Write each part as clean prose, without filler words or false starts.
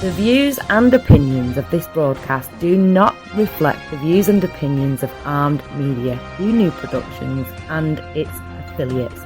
The views and opinions of this broadcast do not reflect the views and opinions of Armed Media, New Productions and its affiliates.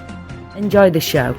Enjoy the show.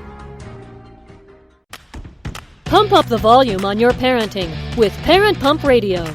Pump up the volume on your parenting with Parent Pump Radio.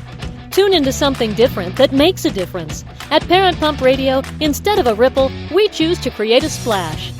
Tune into something different that makes a difference. At Parent Pump Radio, instead of a ripple, we choose to create a splash.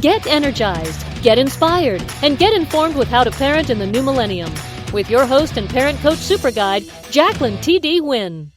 Get energized, get inspired, and get informed with how to parent in the new millennium. With your host and parent coach super guide, Jacqueline T.D. Huynh.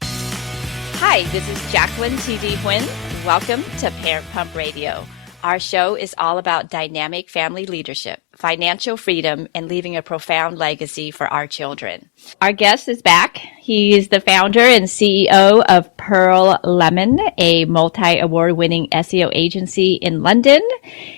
Hi, this is Jacqueline T.D. Huynh. Welcome to Parent Pump Radio. Our show is all about dynamic family leadership, financial freedom, and leaving a profound legacy for our children. Our guest is back. He's the founder and CEO of Pearl Lemon, a multi-award-winning SEO agency in London.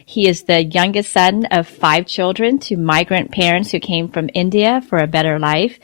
He is the youngest son of 5 children to migrant parents who came from India for a better life.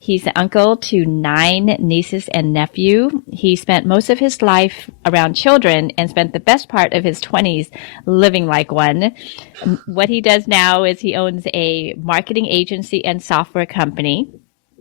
He's the uncle to 9 nieces and nephew. He spent most of his life around children and spent the best part of his 20s living like one. What he does now is he owns a marketing agency and software company.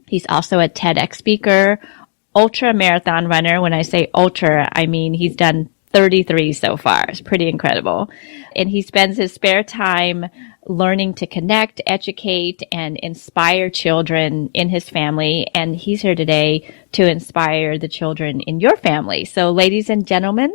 He's also a TEDx speaker, ultra marathon runner. When I say ultra, I mean he's done 33 so far. It's pretty incredible. And he spends his spare time learning to connect, educate, and inspire children in his family. And he's here today to inspire the children in your family. So ladies and gentlemen,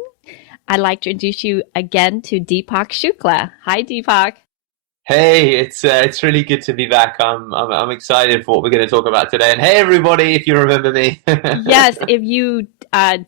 I'd like to introduce you again to Deepak Shukla. Hi, Deepak. Hey, it's really good to be back. I'm excited for what we're going to talk about today. And hey, everybody, if you remember me. Yes, if you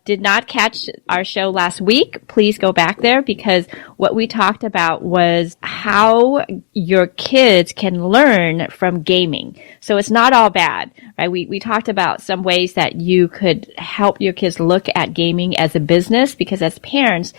did not catch our show last week, please go back there because what we talked about was how your kids can learn from gaming. So it's not all bad, right? We talked about some ways that you could help your kids look at gaming as a business because as parents,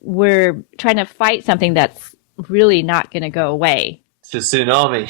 we're trying to fight something that's really not going to go away. It's a tsunami.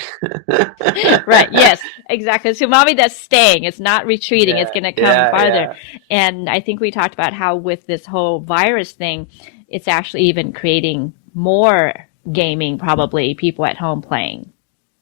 Right, yes, exactly. A tsunami that's staying. It's not retreating. It's going to come farther. Yeah. And I think we talked about how with this whole virus thing, it's actually even creating more gaming, probably, people at home playing.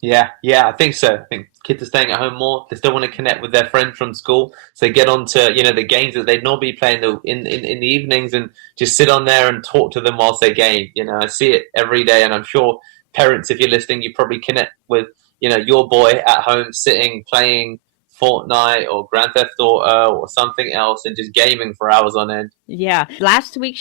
Yeah, I think so. I think kids are staying at home more. They still want to connect with their friends from school. So they get on to, the games that they'd normally be playing in the evenings and just sit on there and talk to them whilst they game. I see it every day. And I'm sure parents, if you're listening, you probably connect with, your boy at home sitting, playing Fortnite or Grand Theft Auto or something else and just gaming for hours on end. Yeah. Last week's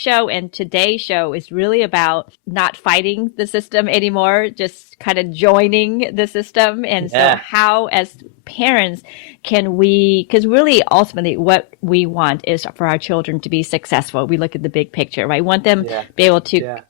show and today's show is really about not fighting the system anymore, just kind of joining the system. And so how as parents can we, because really ultimately what we want is for our children to be successful. We look at the big picture, right? We want them to be able to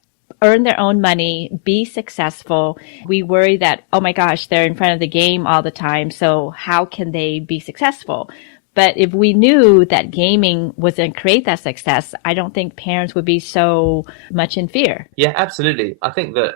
earn their own money, be successful. We worry that, oh my gosh, they're in front of the game all the time. So how can they be successful? But if we knew that gaming was going to create that success, I don't think parents would be so much in fear. Yeah, absolutely. I think that,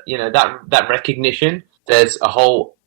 that recognition, there's a whole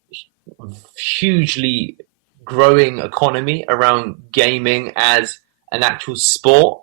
hugely growing economy around gaming as an actual sport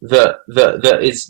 that is,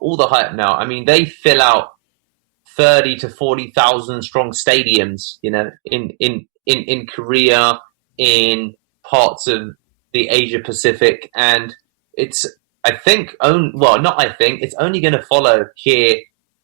all the hype now. I mean, they fill out 30 to 40,000 strong stadiums, in Korea, in parts of the Asia Pacific, and it's it's only going to follow here.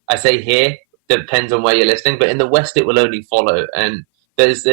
I say here, depends on where you're listening, but in the West it will only follow. And there's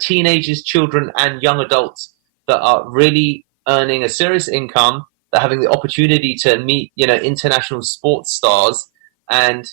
teenagers, children, and young adults that are really earning a serious income. They're having the opportunity to meet, international sports stars, and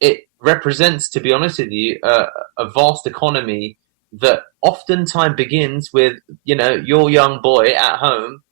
it represents, to be honest with you, a vast economy that oftentimes begins with, your young boy at home,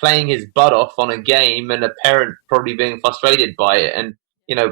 playing his butt off on a game and a parent probably being frustrated by it. And,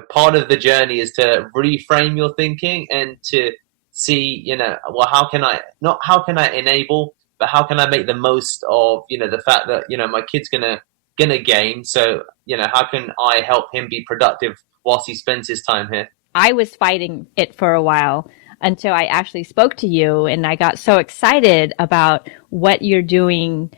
part of the journey is to reframe your thinking and to see, how can I enable, but how can I make the most of, the fact that, my kid's gonna game. So, how can I help him be productive whilst he spends his time here? I was fighting it for a while until I actually spoke to you, and I got so excited about what you're doing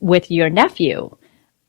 with your nephew.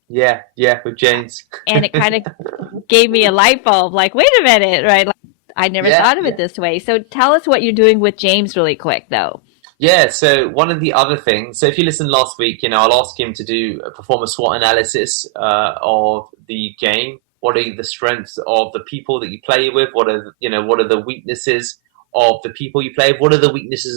Yeah, with James. And it kind of gave me a light bulb, like, wait a minute, right? Like, I never thought of it this way. So tell us what you're doing with James really quick, though. Yeah, so one of the other things, so if you listened last week, I'll ask him to perform a SWOT analysis of the game. What are the strengths of the people that you play with? What are the weaknesses of the people you play with? What are the weaknesses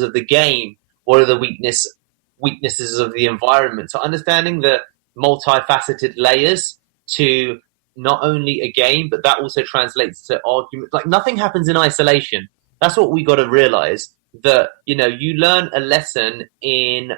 of the game? What are the weaknesses of the environment? So understanding the multifaceted layers to not only a game, but that also translates to argument. Like nothing happens in isolation. That's what we got to realize, that you learn a lesson in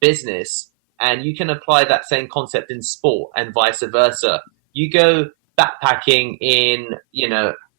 business and you can apply that same concept in sport and vice versa. You go backpacking in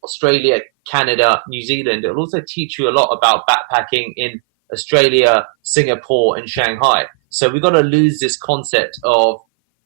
Australia, Canada, New Zealand, it'll also teach you a lot about backpacking in Australia, Singapore, and Shanghai. So we've got to lose this concept of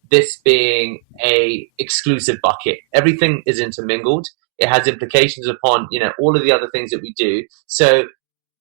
this being a exclusive bucket. Everything is intermingled. It has implications upon all of the other things that we do. So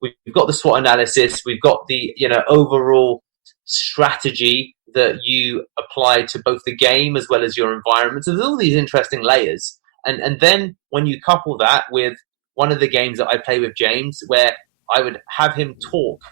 we've got the SWOT analysis. We've got the overall strategy that you apply to both the game as well as your environment. So there's all these interesting layers. And then when you couple that with one of the games that I play with James, where I would have him talk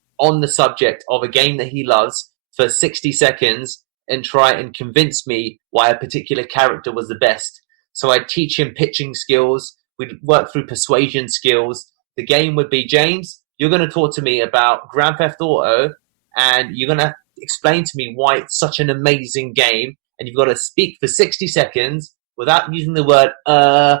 on the subject of a game that he loves for 60 seconds and try and convince me why a particular character was the best. So I'd teach him pitching skills. We'd work through persuasion skills. The game would be, James, you're going to talk to me about Grand Theft Auto and you're going to explain to me why it's such an amazing game. And you've got to speak for 60 seconds without using the word or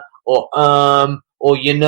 or you've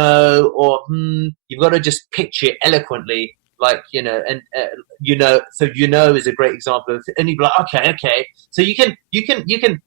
got to just pitch it eloquently, like so is a great example of, and you'd be like, okay. So you can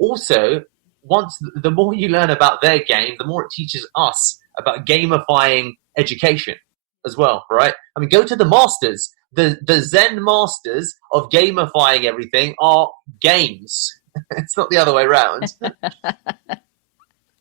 also, once the more you learn about their game, the more it teaches us about gamifying education as well, right? I mean, go to the masters. The Zen masters of gamifying everything are games. It's not the other way around.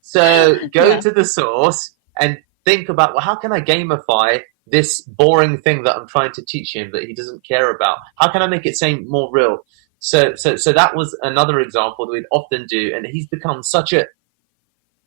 So go to the source and think about, well, how can I gamify this boring thing that I'm trying to teach him that he doesn't care about? How can I make it seem more real? So that was another example that we'd often do, and he's become such a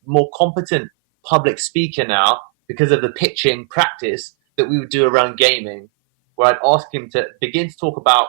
more competent public speaker now because of the pitching practice that we would do around gaming, where I'd ask him to begin to talk about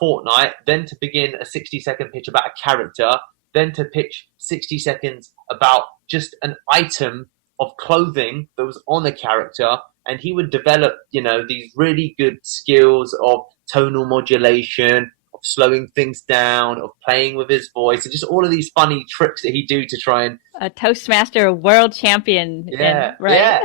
Fortnite, then to begin a 60-second pitch about a character, then to pitch 60 seconds about just an item of clothing that was on a character, and he would develop, these really good skills of tonal modulation, of slowing things down, of playing with his voice, and just all of these funny tricks that he'd do to try and a Toastmaster world champion. Right?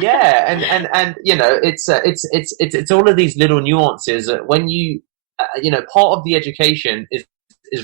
Yeah, and it's all of these little nuances that when you part of the education is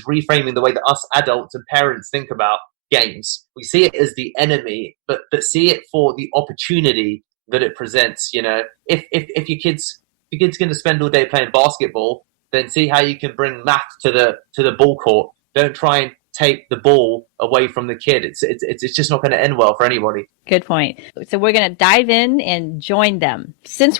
reframing the way that us adults and parents think about games. We see it as the enemy, but see it for the opportunity that it presents. If your kid's going to spend all day playing basketball, then see how you can bring math to the ball court. Don't try and take the ball away from the kid. It's just not going to end well for anybody. Good point. So we're going to dive in and join them. Since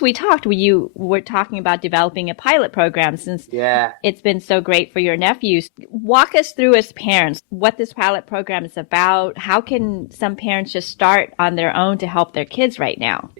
we talked, you were talking about developing a pilot program, since it's been so great for your nephews. Walk us through, as parents, what this pilot program is about. How can some parents just start on their own to help their kids right now?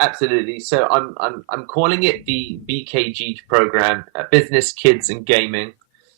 Absolutely. So I'm calling it the BKG program, Business, Kids and Gaming.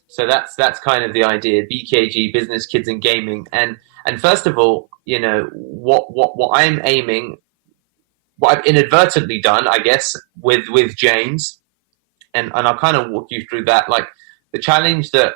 So that's kind of the idea, BKG, Business, Kids and Gaming. And first of all, what I'm aiming, what I've inadvertently done, I guess, with James, and I'll kind of walk you through that, like the challenge that,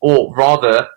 or rather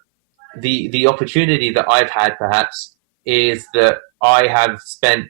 the opportunity that I've had perhaps, is that I have spent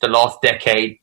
the last decade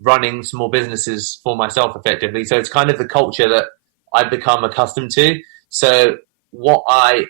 running small businesses for myself effectively. So it's kind of the culture that I've become accustomed to. So what I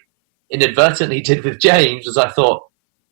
inadvertently did with James was I thought,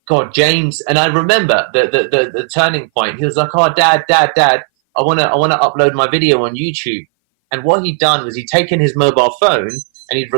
God, James, and I remember the turning point. He was like, "Oh, Dad, I want to upload my video on YouTube." And what he'd done was he'd taken his mobile phone and he'd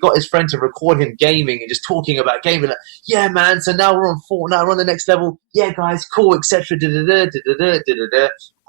got his friend to record him gaming and just talking about gaming. Like, yeah, man, so now we're on Fortnite, we're on the next level. Yeah, guys, cool, etc.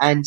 And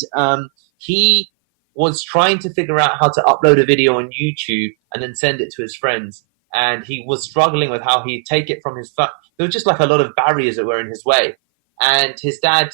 he was trying to figure out how to upload a video on YouTube and then send it to his friends. And he was struggling with how he'd take it from his phone. There was just like a lot of barriers that were in his way. And his dad,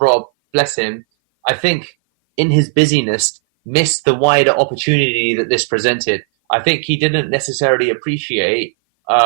Rob, bless him, I think in his busyness, missed the wider opportunity that this presented. I think he didn't necessarily appreciate,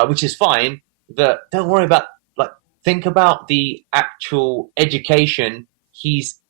which is fine, that don't worry about, like, think about the actual education he's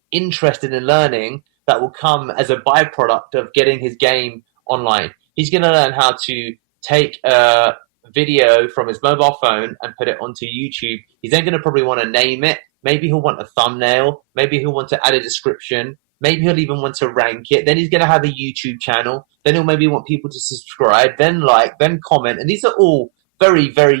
interested in learning that will come as a byproduct of getting his game online. He's going to learn how to take a video from his mobile phone and put it onto YouTube. He's then going to probably want to name it. Maybe he'll want a thumbnail. Maybe he'll want to add a description. Maybe he'll even want to rank it. Then he's going to have a YouTube channel. Then he'll maybe want people to subscribe, then like, then comment. And these are all very, very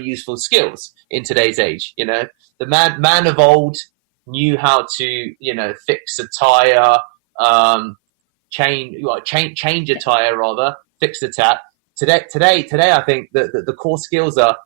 useful skills in today's age. You know, the man of old knew how to, you know, fix a tire, change a tire rather, fix the tap. Today, I think that the core skills are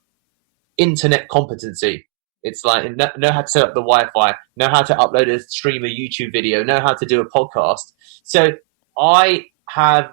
internet competency. It's like know how to set up the Wi-Fi, know how to upload a stream a YouTube video, know how to do a podcast. So I have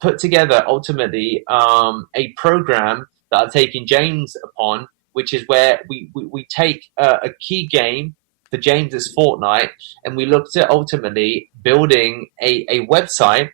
put together ultimately a program that I've taken James upon, which is where we take a key game. For James, it's Fortnite, and we looked at ultimately building a website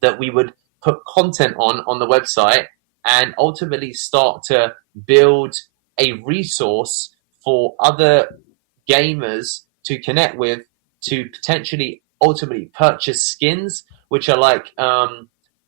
that we would put content on the website and ultimately start to build a resource for other gamers to connect with, to potentially ultimately purchase skins, which are like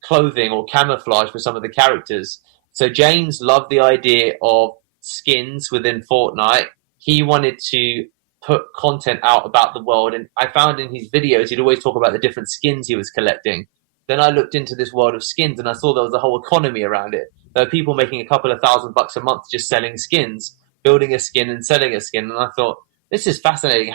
clothing or camouflage for some of the characters. So James loved the idea of skins within Fortnite. He wanted to put content out about the world, and I found in his videos he'd always talk about the different skins he was collecting. Then I looked into this world of skins and I saw there was a whole economy around it. There are people making a couple of $1,000 a month just selling skins, building a skin and selling a skin. And I thought, this is fascinating.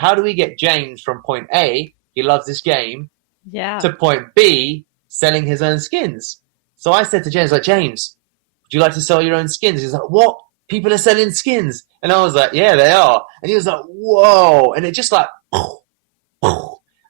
How do we get James from point A, he loves this game, to point B, selling his own skins? So I said to James, like, James, would you like to sell your own skins? He's like, what? People are selling skins? And I was like, yeah, they are. And he was like, whoa. And it just like,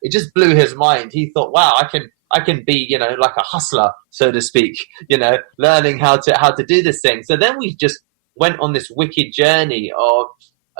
it just blew his mind. He thought, wow, I can be, you know, like a hustler, so to speak, you know, learning how to do this thing. So then we just went on this wicked journey of,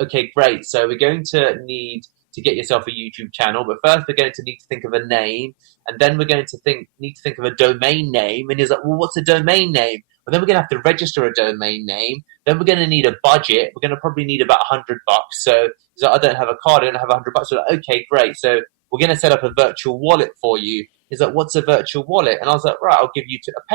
okay, great. So we're going to need to get yourself a YouTube channel, but first we're going to need to think of a name, and then we're going to need to think of a domain name. And he's like, well, what's a domain name? Well, then we're going to have to register a domain name. Then we're going to need a budget. We're going to probably need about $100. So he's like, I don't have a card. I don't have $100. So we're like, okay, great. So we're going to set up a virtual wallet for you. He's like, what's a virtual wallet? And I was like, right, I'll give you a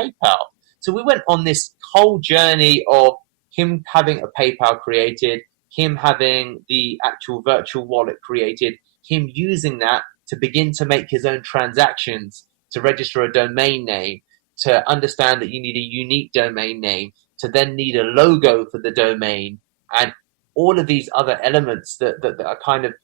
PayPal. So we went on this whole journey of him having a PayPal created, him having the actual virtual wallet created, him using that to begin to make his own transactions, to register a domain name, to understand that you need a unique domain name, to then need a logo for the domain, and all of these other elements that are kind of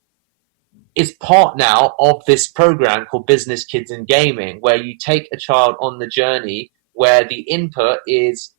is part now of this program called Business Kids and Gaming, where you take a child on the journey where the input is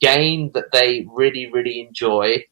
game that they really, really enjoy.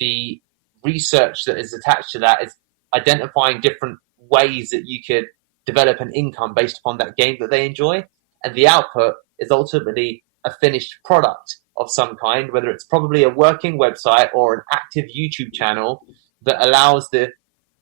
The research that is attached to that is identifying different ways that you could develop an income based upon that game that they enjoy. And the output is ultimately a finished product of some kind, whether it's probably a working website or an active YouTube channel that allows the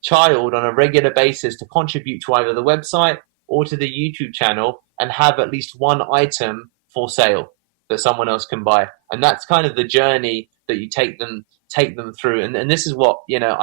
child on a regular basis to contribute to either the website or to the YouTube channel and have at least one item for sale that someone else can buy. And that's kind of the journey that you take them through. And this is what, you know,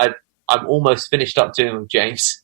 I'm almost finished up doing with James.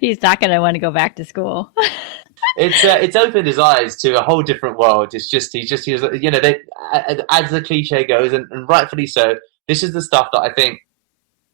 He's not going to want to go back to school. It's opened his eyes to a whole different world. He's you know, as the cliche goes, and rightfully so, this is the stuff that I think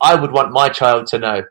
I would want my child to know.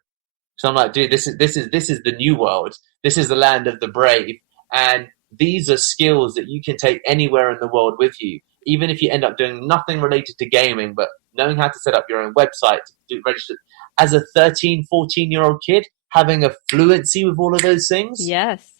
So I'm like, dude, this is the new world. This is the land of the brave. And these are skills that you can take anywhere in the world with you. Even if you end up doing nothing related to gaming, but knowing how to set up your own website, to register. As a 13, 14-year-old kid, having a fluency with all of those things. Yes.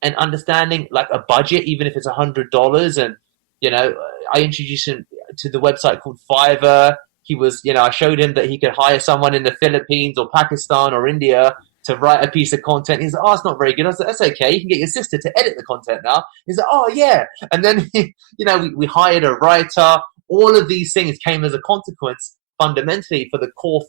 And understanding like a budget, even if it's $100. And, you know, I introduced him to the website called Fiverr. He was, you know, I showed him that he could hire someone in the Philippines or Pakistan or India to write a piece of content. He's like, oh, it's not very good. I was like, that's okay. You can get your sister to edit the content now. He's like, oh, yeah. And then, you know, we hired a writer. All of these things came as a consequence fundamentally for the core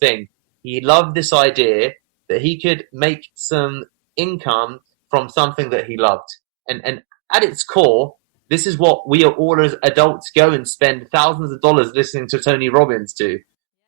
thing. He loved this idea that he could make some income from something that he loved. And at its core, this is what we are all as adults go and spend thousands of dollars listening to Tony Robbins to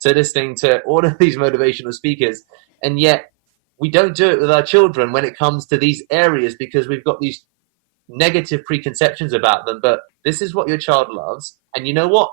listening to all of these motivational speakers. And yet we don't do it with our children when it comes to these areas because we've got these negative preconceptions about them. But this is what your child loves. And you know what?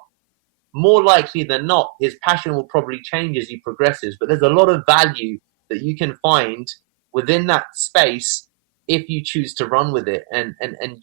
More likely than not, his passion will probably change as he progresses. But there's a lot of value that you can find within that space if you choose to run with it and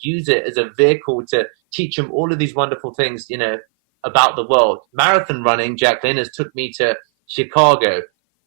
use it as a vehicle to teach them all of these wonderful things, you know, about the world. Marathon running, Jacqueline, has took me to Chicago,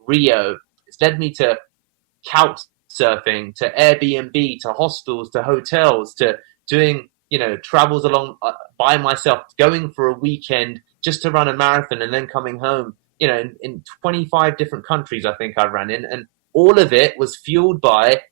Rio. It's led me to couch surfing, to Airbnb, to hostels, to hotels, to doing, you know, travels along by myself, going for a weekend just to run a marathon and then coming home, you know, in 25 different countries I think I ran in. And all of it was fueled by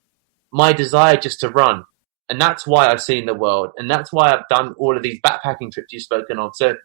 my desire just to run. And that's why I've seen the world. And that's why I've done all of these backpacking trips you've spoken of. So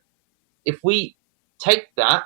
if we take that,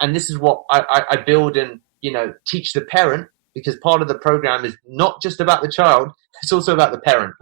and this is what I build and, you know, teach the parent, because part of the program is not just about the child, it's also about the parent.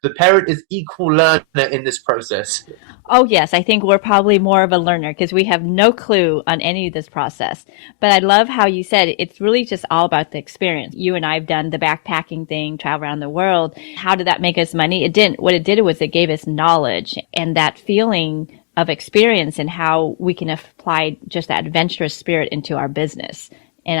The parent is equal learner in this process. Oh, yes. I think we're probably more of a learner because we have no clue on any of this process. But I love how you said it's really just all about the experience. You and I have done the backpacking thing, travel around the world. How did that make us money? It didn't. What it did was it gave us knowledge and that feeling of experience and how we can apply just that adventurous spirit into our business. And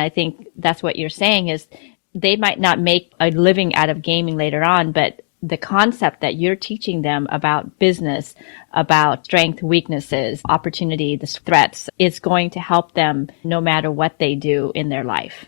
I think that's what you're saying is they might not make a living out of gaming later on, but the concept that you're teaching them about business, about strength, weaknesses, opportunity, the threats is going to help them no matter what they do in their life.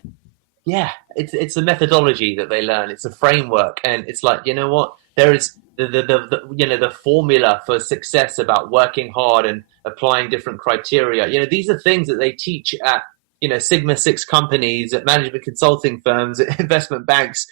Yeah, it's a methodology that they learn. It's a framework. And it's like, you know what? There is the formula for success about working hard and applying different criteria. You know, these are things that they teach at, you know, Sigma 6 companies, at management consulting firms, at investment banks.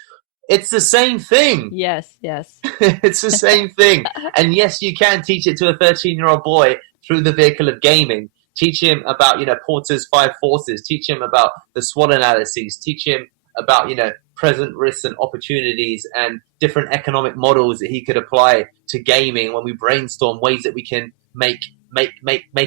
It's the same thing. Yes, yes. It's the same thing. And yes, you can teach it to a 13-year-old boy through the vehicle of gaming. Teach him about, you know, Porter's 5 forces. Teach him about the SWOT analyses. Teach him about, you know, present risks and opportunities and different economic models that he could apply to gaming when we brainstorm ways that we can make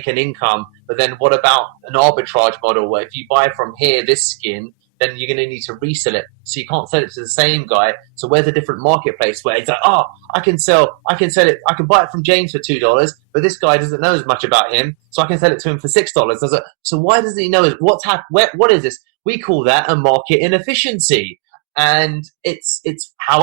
an income. But then what about an arbitrage model where if you buy from here this skin, then you're going to need to resell it. So you can't sell it to the same guy. So where's a different marketplace where it's like, oh, I can sell it. I can buy it from James for $2, but this guy doesn't know as much about him. So I can sell it to him for $6. I was like, so why doesn't he know what's happened? What is this? We call that a market inefficiency. And it's how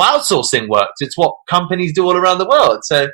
outsourcing works. It's what companies do all around the world. So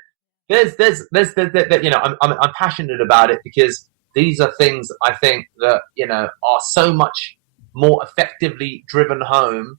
there's you know, I'm passionate about it because these are things I think that, you know, are so much more effectively driven home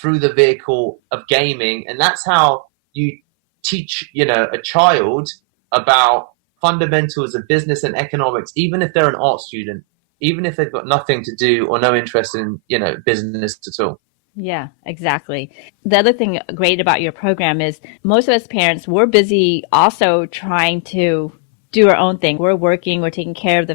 through the vehicle of gaming. And that's how you teach, you know, a child about fundamentals of business and economics, even if they're an art student, even if they've got nothing to do or no interest in, you know, business at all. Yeah, exactly. The other thing great about your program is most of us parents, we're busy also trying to do our own thing. We're working, we're taking care of the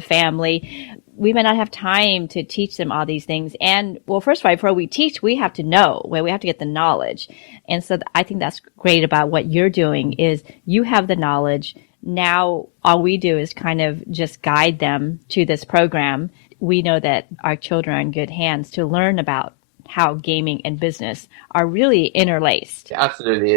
family. We may not have time to teach them all these things. And well, first of all, before we teach, we have to know, where we have to get the knowledge. And so I think that's great about what you're doing is you have the knowledge. Now all we do is kind of just guide them to this program. We know that our children are in good hands to learn about how gaming and business are really interlaced. Absolutely.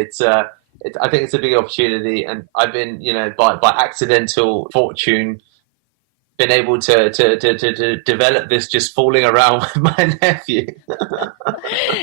I think it's a big opportunity. And I've been, you know, by accidental fortune, been able to develop this just fooling around with my nephew.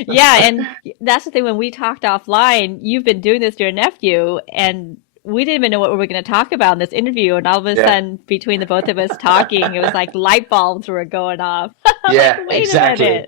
Yeah, and that's the thing. When we talked offline, you've been doing this to your nephew, and we didn't even know what we were going to talk about in this interview. And all of a sudden, between the both of us talking, it was like light bulbs were going off. Yeah, Wait exactly.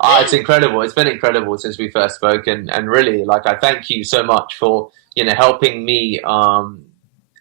Oh, it's incredible. It's been incredible since we first spoke, and really, like, I thank you so much for, you know, helping me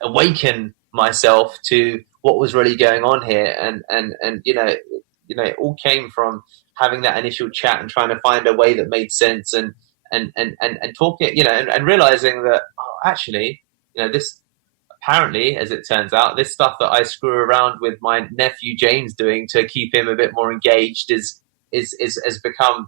awaken myself to what was really going on here, and you know, it all came from having that initial chat and trying to find a way that made sense, and talking, you know, and realizing that, oh, actually, you know, this apparently, as it turns out, this stuff that I screw around with my nephew James doing to keep him a bit more engaged is has become,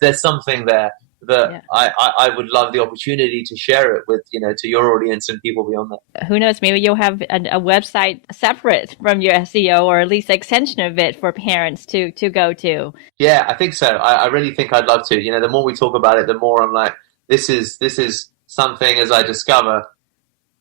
there's something there that I would love the opportunity to share it with, to your audience and people beyond that. Who knows, maybe you'll have a website separate from your SEO, or at least extension of it for parents to go to. Yeah, I think so. I really think I'd love to. The more we talk about it, the more I'm like, this is something, as I discover,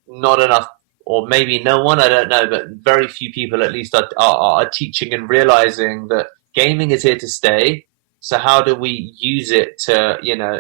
not enough, or maybe no one, I don't know, but very few people at least are teaching and realizing that gaming is here to stay. So how do we use it to,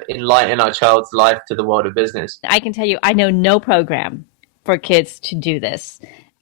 enlighten our child's life to the world of business? I can tell you, I know no program for kids to do this.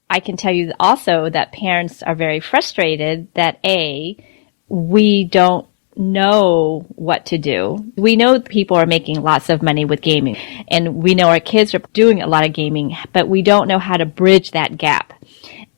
I can tell you also that parents are very frustrated that we don't know what to do. We know people are making lots of money with gaming, and we know our kids are doing a lot of gaming, but we don't know how to bridge that gap.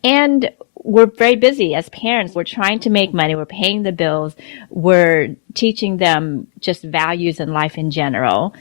And we're very busy as parents. We're trying to make money. We're paying the bills. We're teaching them just values in life in general,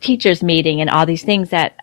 teachers meeting and all these things that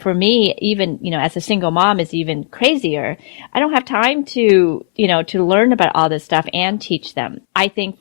for me, even, as a single mom is even crazier. I don't have time to learn about all this stuff and teach them. I think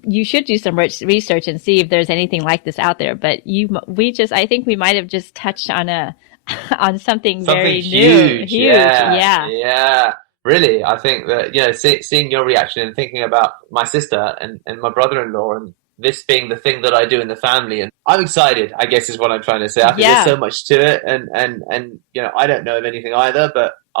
you should do some research and see if there's anything like this out there. But I think we might have just touched on something very huge. New. Yeah. Really, I think that, seeing your reaction and thinking about my sister and my brother-in-law, and this being the thing that I do in the family, and I'm excited, I guess is what I'm trying to say. I think there's so much to it, and I don't know of anything either, but I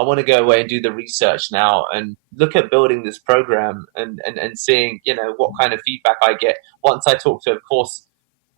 want to go away and do the research now and look at building this program and seeing, what kind of feedback I get once I talk to, of course,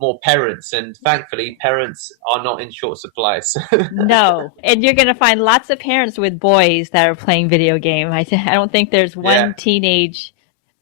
more parents, and thankfully parents are not in short supply. So. No, and you're going to find lots of parents with boys that are playing video game. I don't think there's one teenage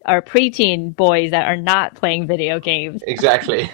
or preteen boys that are not playing video games. Exactly.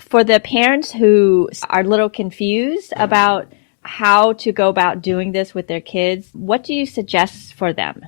For the parents who are a little confused about how to go about doing this with their kids, what do you suggest for them?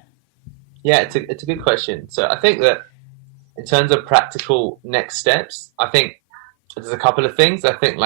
Yeah, it's a good question. So I think that in terms of practical next steps, I think there's a couple of things. I think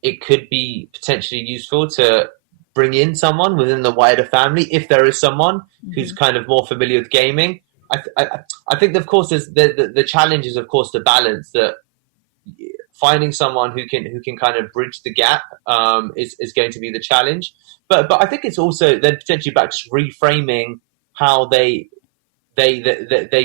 it could be potentially useful to bring in someone within the wider family, if there is someone who's kind of more familiar with gaming. I think, of course, there's the challenge is, of course, the balance, that finding someone who can kind of bridge the gap is going to be the challenge. But I think it's also then potentially about just reframing how they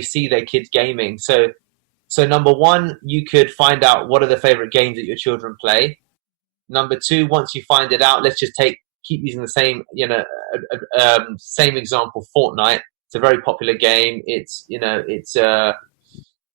see their kids gaming. So number one, you could find out what are the favorite games that your children play. Number two, once you find it out, let's just keep using the same, same example, Fortnite. It's a very popular game. It's a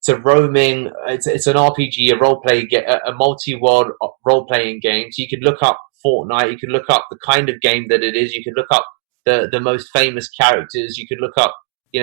roaming, it's an RPG, a role play, a multi-world role playing game. So you could look up Fortnite. You could look up the kind of game that it is. You could look up the most famous characters. You could look up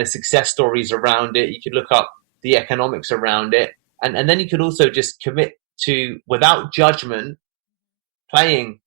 success stories around it. You could look up the economics around it. And then you could also just commit to, without judgment, playing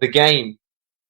the game,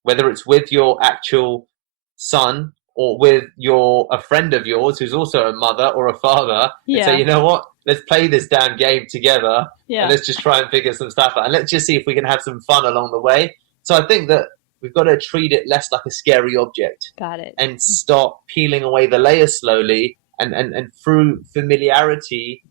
whether it's with your actual son or with a friend of yours who's also a mother or a father. And say, you know what, let's play this damn game together. And let's just try and figure some stuff out. And let's just see if we can have some fun along the way. So I think that we've got to treat it less like a scary object. Got it. And start peeling away the layers slowly. And through familiarity,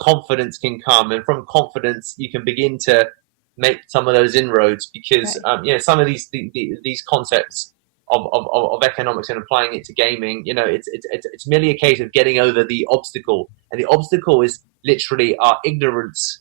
confidence can come. And from confidence, you can begin to make some of those inroads. Because some of these concepts of economics and applying it to gaming, it's merely a case of getting over the obstacle. And the obstacle is literally our ignorance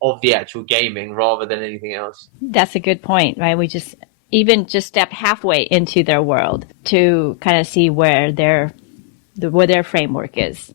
of the actual gaming rather than anything else. That's a good point, right? We just step halfway into their world to kind of see where their framework is.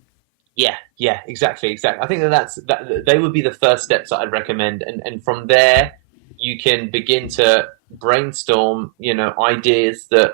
Yeah, exactly. I think that they would be the first steps that I'd recommend, and from there you can begin to brainstorm, ideas that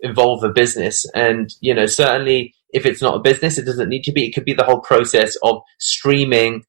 involve a business. And certainly if it's not a business, it doesn't need to be. It could be the whole process of streaming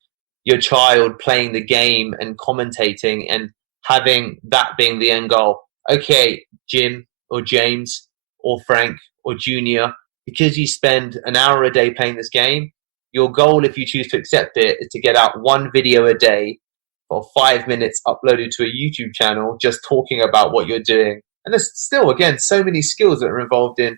your child playing the game and commentating, and having that being the end goal. Okay, Jim or James or Frank or Junior, because you spend an hour a day playing this game, your goal, if you choose to accept it, is to get out one video a day for 5 minutes uploaded to a YouTube channel, just talking about what you're doing. And there's still, again, so many skills that are involved in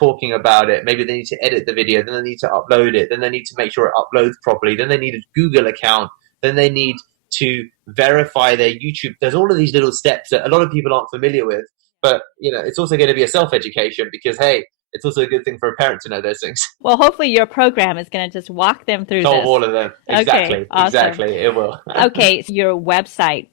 talking about it. Maybe they need to edit the video, then they need to upload it, then they need to make sure it uploads properly, then they need a Google account, then they need to verify their YouTube. There's all of these little steps that a lot of people aren't familiar with, but it's also going to be a self-education because, hey, it's also a good thing for a parent to know those things. Well, hopefully your program is going to just walk them through Solve this. all of them. Exactly. Okay, awesome. Exactly. It will. Okay. So your website,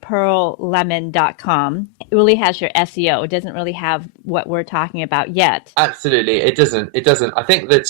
pearllemon.com, it really has your SEO. It doesn't really have what we're talking about yet. Absolutely. It doesn't. I think that,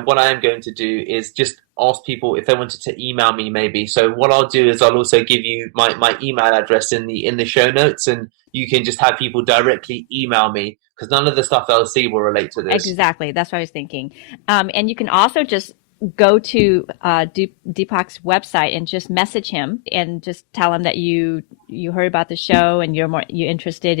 what I am going to do is just ask people if they wanted to email me maybe. So what I'll do is I'll also give you my email address in the show notes, and you can just have people directly email me, because none of the stuff they'll see will relate to this. Exactly. That's what I was thinking. And you can also just go to Deepak's website and just message him and just tell him that you heard about the show and you're interested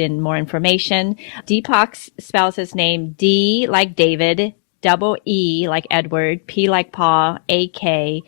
in more information. Deepak spells his name D like David, double E like Edward, P like Paul, A-K,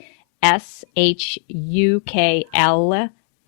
S-H-U-K-L-A.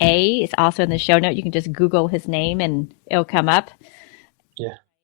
It's also in the show note. You can just Google his name and it'll come up.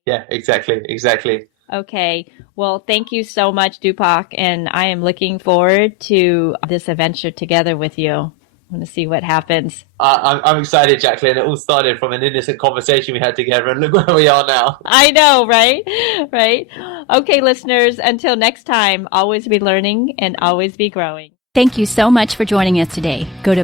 Yeah, exactly. Okay. Well, thank you so much, Deepak. And I am looking forward to this adventure together with you. I want to see what happens. I'm excited, Jacqueline. It all started from an innocent conversation we had together, and look where we are now. I know, right? Right. Okay, listeners, until next time, always be learning and always be growing. Thank you so much for joining us today. Go to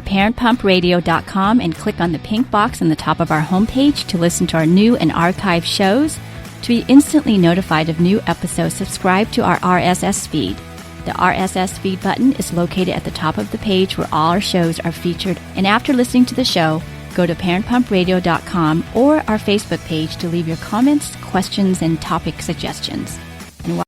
parentpumpradio.com and click on the pink box on the top of our homepage to listen to our new and archived shows. To be instantly notified of new episodes, subscribe to our RSS feed. The RSS feed button is located at the top of the page where all our shows are featured. And after listening to the show, go to parentpumpradio.com or our Facebook page to leave your comments, questions, and topic suggestions. And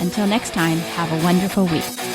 until next time, have a wonderful week.